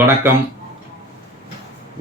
வணக்கம்.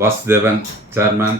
வாசுதேவன், சேர்மேன்,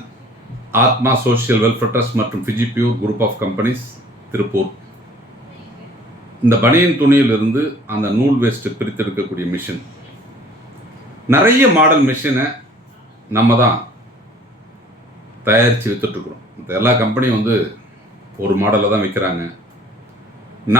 ஆத்மா social welfare trust மற்றும் ஃபிஜிபியூர் குரூப் ஆஃப் கம்பெனிஸ், திருப்பூர். இந்த பனியன் துணியிலிருந்து அந்த நூல் வேஸ்ட்டு பிரித்தெடுக்கக்கூடிய மிஷின், நிறைய மாடல் மிஷினை நம்ம தான் தயாரித்து விற்றுட்ருக்குறோம். இந்த எல்லா கம்பெனியும் ஒரு மாடலில் தான் விற்கிறாங்க.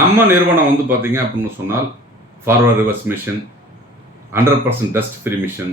நம்ம நிறுவனம் பார்த்திங்க அப்படின்னு சொன்னால் forward reverse machine, 100% dust free machine,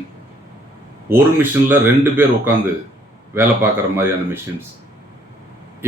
ஒரு மிஷினில் 2 பேர் உட்காந்து வேலை பார்க்குற மாதிரியான மிஷின்ஸ்,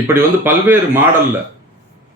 இப்படி பல்வேறு மாடலில்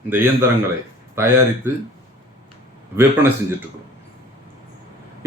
இந்த இயந்திரங்களை தயாரித்து விற்பனை செஞ்சிட்ருக்குறோம்.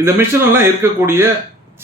இந்த மிஷினெல்லாம் இருக்கக்கூடிய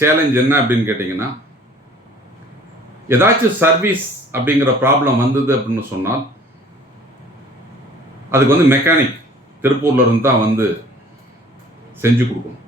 சேலஞ்ச் என்ன அப்படின்னு கேட்டிங்கன்னா, ஏதாச்சும் சர்வீஸ் அப்படிங்கிற ப்ராப்ளம் வந்தது அப்படின்னு சொன்னால் அதுக்கு மெக்கானிக் திருப்பூரில் இருந்து தான் செஞ்சு கொடுக்கணும்.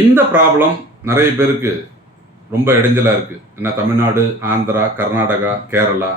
இந்த ப்ராப்ளம் நிறைய பேருக்கு ரொம்ப இடைஞ்சலாக இருக்குது. ஏன்னா தமிழ்நாடு, ஆந்திரா, கர்நாடகா, கேரளா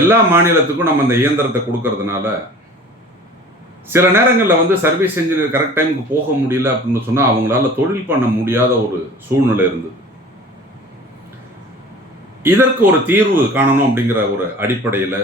எல்லா மாநிலத்துக்கும் நம்ம இந்த இயந்திரத்தை கொடுக்கறதுனால சில நேரங்களில் சர்வீஸ் இன்ஜினியர் கரெக்ட் டைமுக்கு போக முடியல அப்படின்னு சொன்னால் அவங்களால தொழில் பண்ண முடியாத ஒரு சூழ்நிலை இருந்தது. இதற்கு ஒரு தீர்வு காணணும் அப்படிங்கிற ஒரு அடிப்படையில்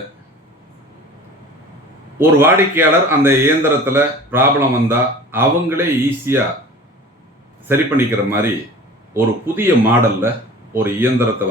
ஒரு வாடிக்கையாளர் அந்த இயந்திரத்தில் ப்ராப்ளம் வந்தால் அவங்களே ஈஸியாக சரி பண்ணிக்கிற மாதிரி ஒரு புதிய மாடலில் ஒரு இயந்திரத்தை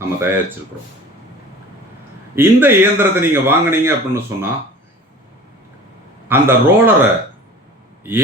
நம்ம தயாரிச்சிருக்கிறோம். இந்த இயந்திரத்தை நீங்கள் வாங்கினீங்க அப்படின்னு சொன்னால் அந்த ரோலரை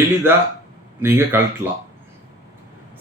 எளிதாக நீங்கள் கழட்டலாம்.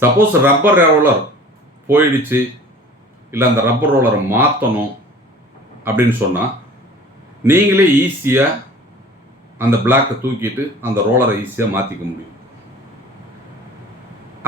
சப்போஸ் ரப்பர் ரோலர் போயிடுச்சு, இல்லை அந்த ரப்பர் ரோலரை மாற்றணும் அப்படின்னு சொன்னால் நீங்களே ஈஸியாக அந்த பிளாக்கை தூக்கிட்டு அந்த ரோலரை ஈஸியாக மாற்றிக்க முடியும்.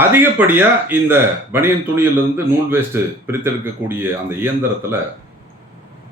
அதிகப்படியாக இந்த பனியன் துணியிலிருந்து நூல் வேஸ்ட்டு பிரித்தெடுக்கக்கூடிய அந்த இயந்திரத்தில்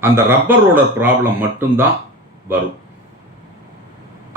அந்த ரப்பர் ரோலர் ப்ராப்ளம் மட்டும்தான் வரும்.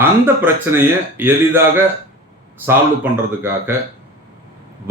அந்த பிரச்சனையை எளிதாக சால்வ் பண்ணுறதுக்காக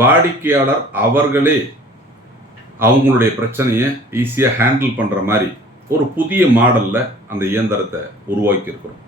வாடிக்கையாளர் அவர்களே அவங்களுடைய பிரச்சனையை ஈஸியாக ஹேண்டில் பண்ணுற மாதிரி ஒரு புதிய மாடலில் அந்த இயந்திரத்தை உருவாக்கியிருக்கிறோம்.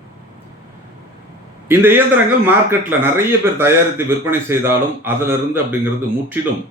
இந்த இயந்திரங்கள் மார்க்கெட்டில் நிறைய பேர் தயாரித்து விற்பனை செய்தாலும் அதிலிருந்து அப்படிங்கிறது முற்றிலும்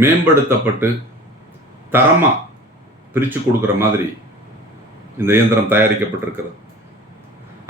மேம்படுத்தப்பட்டு தரமாக பிரித்து கொடுக்குற மாதிரி இந்த இயந்திரம் தயாரிக்கப்பட்டிருக்கிறது.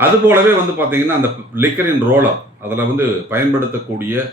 அதுபோலவே பார்த்தீங்கன்னா அந்த லிக்கரின் ரோலர் அதில் பயன்படுத்தக்கூடிய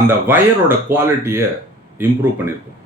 அந்த வயரோட குவாலிட்டியை இம்ப்ரூவ் பண்ணியிருக்கோம்.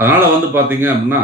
அதனால் பார்த்தீங்க அப்படின்னா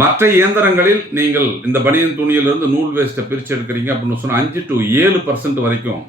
மற்ற இயந்திரங்களில் நீங்கள் இந்த பனியன் துணியிலிருந்து நூல் வேஸ்ட்டை பிரித்து எடுக்கிறீங்க அப்படின்னு சொன்னால் 5 to 7% வரைக்கும்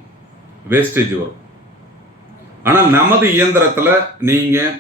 வேஸ்டேஜ் வரும். ஆனால் நமது இயந்திரத்தில் நீங்கள்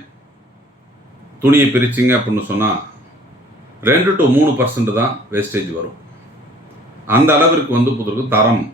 துணியை பிரிச்சிங்க அப்படின்னு சொன்னால் 2 to 3% தான் வேஸ்டேஜ் வரும். அந்த அளவிற்கு புதுக்கு தரம்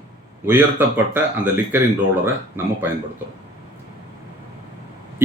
உயர்த்தப்பட்ட அந்த லிக்கரின் ரோலரை நம்ம பயன்படுத்துகிறோம்.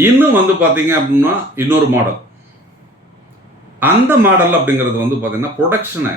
இன்னும் பார்த்தீங்க அப்படின்னா இன்னொரு மாடல், அந்த மாடல் அப்படிங்கிறது பார்த்தீங்கன்னா ப்ரொடக்ஷனை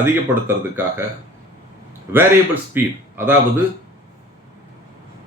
அதிகப்படுத்துறதுக்காக வேரியபிள் ஸ்பீட், அதாவது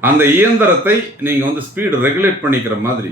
அந்த இயந்திரத்தை நீங்கள் ஸ்பீடு ரெகுலேட் பண்ணிக்கிற மாதிரி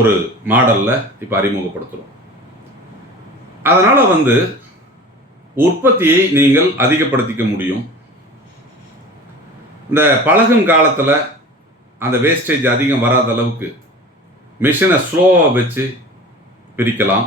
ஒரு மாடலில் இப்போ அறிமுகப்படுத்துகிறோம். அதனால் உற்பத்தியை நீங்கள் அதிகப்படுத்திக்க முடியும். இந்த பழகும் காலத்தில் அந்த வேஸ்டேஜ் அதிகம் வராத அளவுக்கு மிஷினை ஸ்லோவாக வச்சு பிரிக்கலாம்.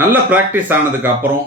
நல்ல ப்ராக்டிஸ் ஆனதுக்கு அப்புறம்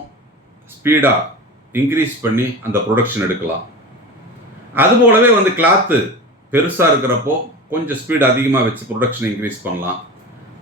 ஸ்பீடாக இன்க்ரீஸ் பண்ணி அந்த ப்ரொடக்ஷன் எடுக்கலாம். அதுபோலவே கிளாத்து பெருசாக இருக்கிறப்போ கொஞ்சம் ஸ்பீடு அதிகமாக வச்சு ப்ரொடக்ஷன் இன்க்ரீஸ் பண்ணலாம்.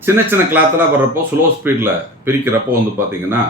சின்ன சின்ன கிளாத்தெல்லாம் வர்றப்போ ஸ்லோ ஸ்பீடில் பிரிக்கிறப்போ பார்த்தீங்கன்னா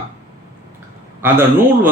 அந்த நூல்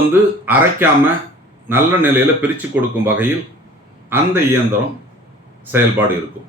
அரைக்காமல் நல்ல நிலையில் பிரித்து கொடுக்கும் வகையில் அந்த இயந்திரம் செயல்பாடு இருக்கும்.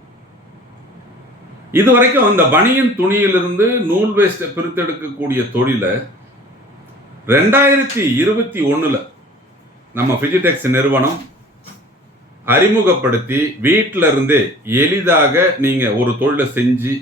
இதுவரைக்கும் இந்த பனியன் துணியிலிருந்து நூல் வேஸ்ட்டை பிரித்தெடுக்கக்கூடிய தொழிலை 2021 நம்ம ஃபிஜிடெக்ஸ் நிறுவனம் அறிமுகப்படுத்தி வீட்டில் இருந்தே எளிதாக நீங்கள் ஒரு தொழிலை செஞ்சு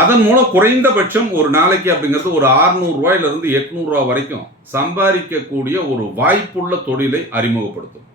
அதன் மூலம் குறைந்தபட்சம் ஒரு நாளைக்கு அப்படிங்கிறது ஒரு 600 ரூபாயிலிருந்து 800 ரூபா வரைக்கும் சம்பாதிக்கக்கூடிய ஒரு வாய்ப்புள்ள தொழிலை அறிமுகப்படுத்தும்.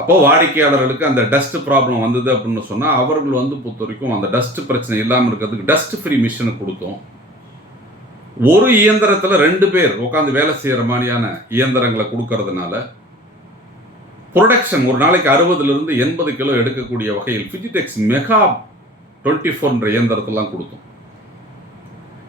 அப்போது வாடிக்கையாளர்களுக்கு அந்த டஸ்ட் ப்ராப்ளம் வந்தது அப்படின்னு சொன்னால் அவர்கள் பொறுத்த வரைக்கும் அந்த டஸ்ட் பிரச்சனை இல்லாமல் இருக்கிறதுக்கு டஸ்ட் ஃப்ரீ மிஷினை கொடுத்தோம். ஒரு இயந்திரத்தில் 2 பேர் உட்காந்து வேலை செய்கிற மாதிரியான இயந்திரங்களை கொடுக்கறதுனால ப்ரொடக்ஷன் ஒரு நாளைக்கு 60லிருந்து 80 கிலோ எடுக்கக்கூடிய வகையில் ஃபிஜிடெக்ஸ் மெகா 24 இயந்திரத்தெல்லாம் கொடுத்தோம்.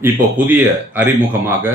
இப்போ புதிய அறிமுகமாக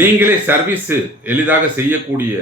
நீங்களே சர்வீஸ் எளிதாக செய்யக்கூடிய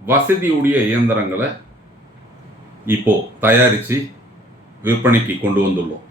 வசதியுடைய இயந்திரங்களை இப்போ தயாரித்து விற்பனைக்கு கொண்டு வந்துள்ளோம்.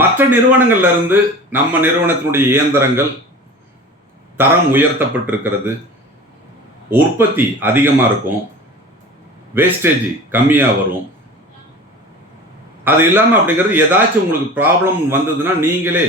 மற்ற நிறுவனங்கள்ல இருந்து நம்ம நிறுவனத்தினுடைய இயந்திரங்கள் தரம் உயர்த்தப்பட்டிருக்கிறது. உற்பத்தி அதிகமாக இருக்கும், வேஸ்டேஜ் கம்மியாக வரும். அது இல்லாமல் அப்படிங்கிறது ஏதாச்சும் உங்களுக்கு ப்ராப்ளம் வந்ததுன்னா நீங்களே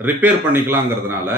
ரிப்பேர் பண்ணிக்கலாங்கிறதுனால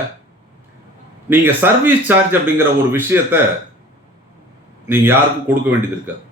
நீங்கள் சர்வீஸ் சார்ஜ் அப்படிங்கிற ஒரு விஷயத்த நீங்கள் யாருக்கும் கொடுக்க வேண்டியது இருக்காது.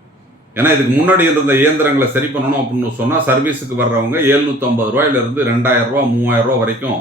ஏன்னா இதுக்கு முன்னாடி இருந்த இயந்திரங்களை சரி பண்ணணும் அப்படின்னு சொன்னால் சர்வீஸுக்கு வர்றவங்க 750 ரூபாயிலிருந்து 2000 ரூபா 3000 ரூபா வரைக்கும்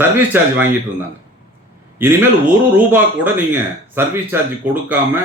சர்வீஸ் சார்ஜ் வாங்கிட்டு இருந்தாங்க. இனிமேல் ₹1 கூட நீங்கள் சர்வீஸ் சார்ஜ் கொடுக்காம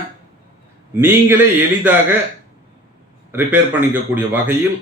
நீங்களே எளிதாக ரிப்பேர் பண்ணிக்கக்கூடிய வகையில்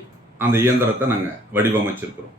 அந்த இயந்திரத்தை நாங்கள் வடிவமைச்சிருக்கிறோம்.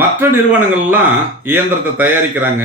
மற்ற நிறுவனங்கள்லாம் இயந்திரத்தை தயாரிக்கிறாங்க,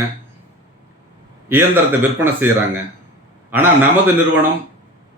இயந்திரத்தை விற்பனை செய்கிறாங்க. ஆனால் நமது நிறுவனம்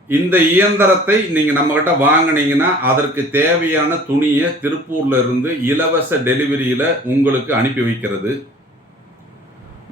இந்த இயந்திரத்தை நீங்கள் நம்மகிட்ட வாங்கினீங்கன்னா அதற்கு தேவையான துணியை திருப்பூர்ல இருந்து இலவச டெலிவரியில் உங்களுக்கு அனுப்பி வைக்கிறது.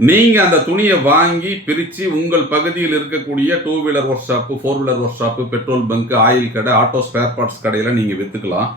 நீங்கள் அந்த துணியை வாங்கி பிரித்து உங்கள் பகுதியில் இருக்கக்கூடிய 2 wheeler work shop, 4 wheeler work shop, petrol bunk, oil கடை, ஆட்டோ ஸ்பேர் பார்ட்ஸ் கடையில் நீங்கள் விற்றுக்கலாம்.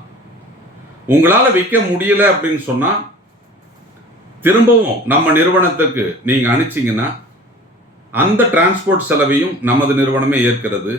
உங்களால் விற்க முடியல அப்படின்னு சொன்னால் திரும்பவும் நம்ம நிறுவனத்துக்கு நீங்கள் அனுப்பிச்சிங்கன்னா அந்த டிரான்ஸ்போர்ட் செலவையும் நமது நிறுவனமே ஏற்கிறது.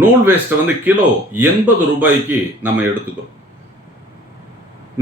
நூல் வேஸ்ட்டை கிலோ 80 ரூபாய்க்கு நம்ம எடுத்துக்கிறோம்.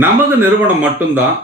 நமது நிறுவனம் மட்டும்தான்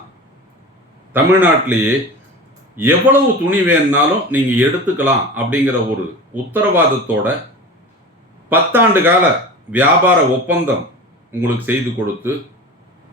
தமிழ்நாட்டிலேயே எவ்வளவு துணி வேணுனாலும் நீங்கள் எடுத்துக்கலாம் அப்படிங்கிற ஒரு உத்தரவாதத்தோட 10 ஆண்டு கால வியாபார ஒப்பந்தம் உங்களுக்கு செய்து கொடுத்து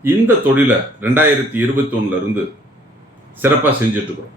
இந்த தொழிலை 2021 இருந்து சிறப்பாக செஞ்சுட்டு இருக்கிறோம்.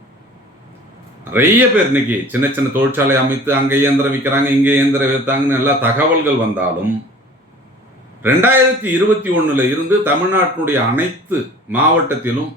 நிறைய பேர் இன்னைக்கு சின்ன சின்ன தொழிற்சாலை அமைத்து அங்கே இயந்திரம் விற்கிறாங்க, இங்கே இயந்திரம் விற்றாங்கன்னு எல்லா தகவல்கள் வந்தாலும் 2021 இருந்து தமிழ்நாட்டினுடைய அனைத்து மாவட்டத்திலும்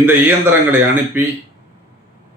இந்த இயந்திரங்களை அனுப்பி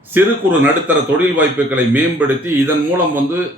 சிறு குறு நடுத்தர தொழில் வாய்ப்புகளை மேம்படுத்தி இதன் மூலம்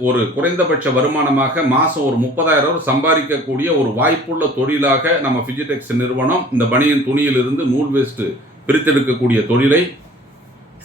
ஒரு குறைந்தபட்ச வருமானமாக மாதம் ஒரு 30,000 சம்பாதிக்கக்கூடிய ஒரு வாய்ப்புள்ள தொழிலாக நம்ம ஃபிஜிடெக்ஸ் நிறுவனம் இந்த பனியன் துணியிலிருந்து நூல் வேஸ்ட் பிரித்தெடுக்கக்கூடிய தொழிலை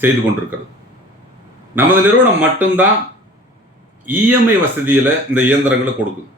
செய்து கொண்டிருக்கிறது. நமது நிறுவனம் மட்டும்தான் இஎம்ஐ வசதியில் இந்த இயந்திரங்களை கொடுக்குது.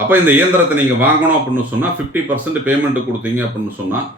அப்போ இந்த இயந்திரத்தை நீங்கள் வாங்கணும் அப்படின்னு சொன்னால் 50% பேமெண்ட் கொடுத்தீங்க அப்படின்னு சொன்னால்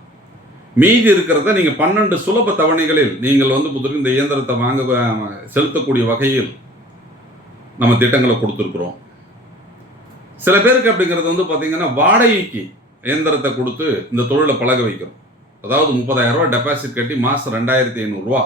மீதி இருக்கிறத நீங்கள் 12 சுலப தவணைகளில் நீங்கள் இந்த இயந்திரத்தை செலுத்தக்கூடிய வகையில் நம்ம திட்டங்களை கொடுத்துருக்குறோம். சில பேருக்கு அப்படிங்கிறது பார்த்தீங்கன்னா வாடகைக்கு இயந்திரத்தை கொடுத்து இந்த தொழிலை பழக வைக்கிறோம். அதாவது 30,000 ரூபா டெபாசிட் கட்டி மாதம் 2,500 ரூபா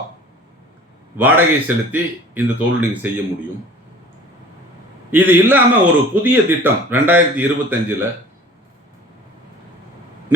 வாடகை செலுத்தி இந்த தொழில் நீங்கள் செய்ய முடியும். இது இல்லாமல் ஒரு புதிய திட்டம் 2025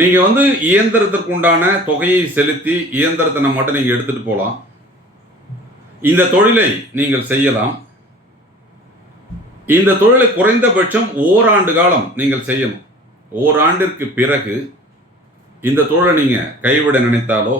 நீங்கள் இயந்திரத்திற்கு உண்டான தொகையை செலுத்தி இயந்திரத்தை மட்டும் நீங்கள் எடுத்துகிட்டு போகலாம். இந்த தொழிலை நீங்கள் செய்யலாம். இந்த தொழிலை குறைந்தபட்சம் ஓராண்டு காலம் நீங்கள் செய்யணும். ஓராண்டிற்கு பிறகு இந்த தொழிலை நீங்கள் கைவிட நினைத்தாலோ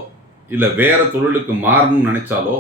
இல்லை வேறு தொழிலுக்கு மாறணும்னு நினைச்சாலோ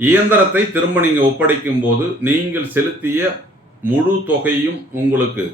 இயந்திரத்தை திரும்ப நீங்கள் ஒப்படைக்கும் போது நீங்கள் செலுத்திய முழு தொகையும் உங்களுக்கு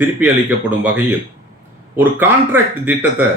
திருப்பி அளிக்கப்படும் வகையில் ஒரு கான்ட்ராக்ட் திட்டத்தை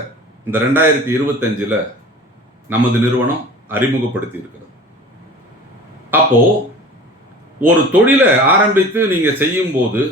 இந்த 2025 நமது நிறுவனம் அறிமுகப்படுத்தி இருக்கிறது. அப்போ ஒரு தொழிலை ஆரம்பித்து நீங்கள் செய்யும் போது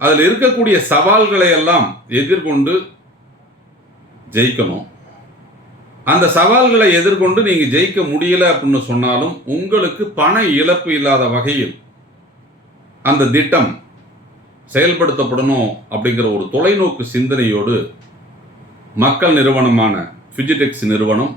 அதில் இருக்கக்கூடிய சவால்களை எல்லாம் எதிர்கொண்டு ஜெயிக்கணும். அந்த சவால்களை எதிர்கொண்டு நீங்கள் ஜெயிக்க முடியல அப்படின்னு சொன்னாலும் உங்களுக்கு பண இழப்பு இல்லாத வகையில் அந்த திட்டம் செயல்படுத்தப்படணும் அப்படிங்கிற ஒரு தொலைநோக்கு சிந்தனையோடு மக்கள் நிறுவனமான ஃபிஜிடெக்ஸ் நிறுவனம்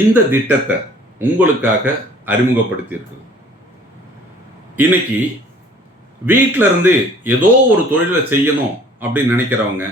இந்த திட்டத்தை உங்களுக்காக அறிமுகப்படுத்தி இருக்குது. இன்னைக்கு வீட்டில இருந்து ஏதோ ஒரு தொழிலை செய்யணும் அப்படின்னு நினைக்கிறவங்க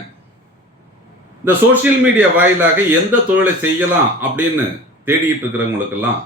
இந்த சோசியல் மீடியா வாயிலாக எந்த தொழிலை செய்யலாம் அப்படின்னு தேடிட்டு இருக்கிறவங்களுக்கெல்லாம்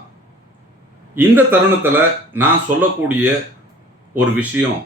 இந்த தருணத்தில் நான் சொல்லக்கூடிய ஒரு விஷயம்,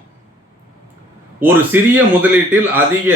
ஒரு சிறிய முதலீட்டில் அதிக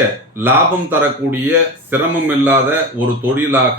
லாபம் தரக்கூடிய சிரமம் இல்லாத ஒரு தொழிலாக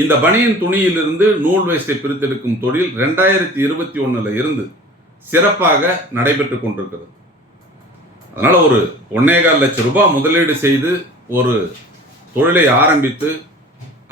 இந்த பனியன் துணியிலிருந்து நூல் வேஸ்டை பிரித்தெடுக்கும் தொழில் 2021 இருந்து சிறப்பாக நடைபெற்று கொண்டிருக்கிறது. அதனால் ஒரு 1.25 லட்சம் ரூபாய் முதலீடு செய்து ஒரு தொழிலை ஆரம்பித்து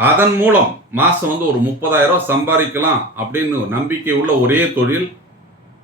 அதன் மூலம் மாதம் ஒரு 30,000 சம்பாதிக்கலாம் அப்படின்னு நம்பிக்கை உள்ள ஒரே தொழில்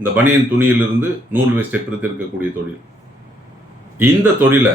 இந்த பனியன் துணியிலிருந்து நூல் வேஸ்டை பிரித்தெடுக்கக்கூடிய தொழில். இந்த தொழிலை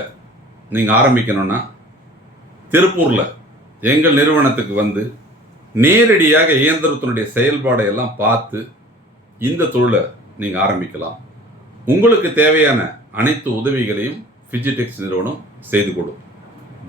நீங்கள் ஆரம்பிக்கணும்னா திருப்பூரில் எங்கள் நிறுவனத்துக்கு வந்து நேரடியாக இயந்திரத்தினுடைய செயல்பாடை எல்லாம் பார்த்து இந்த தொழிலை நீங்கள் ஆரம்பிக்கலாம். உங்களுக்கு தேவையான அனைத்து உதவிகளையும் ஃபிஜிடெக்ஸ் நிறுவனம் செய்து கொடுக்கும்.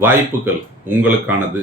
வாய்ப்புகள் உங்களுக்கானது.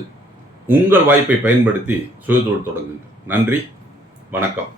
உங்கள் வாய்ப்பை பயன்படுத்தி சுயதொழில் தொடங்குங்கள். நன்றி, வணக்கம்.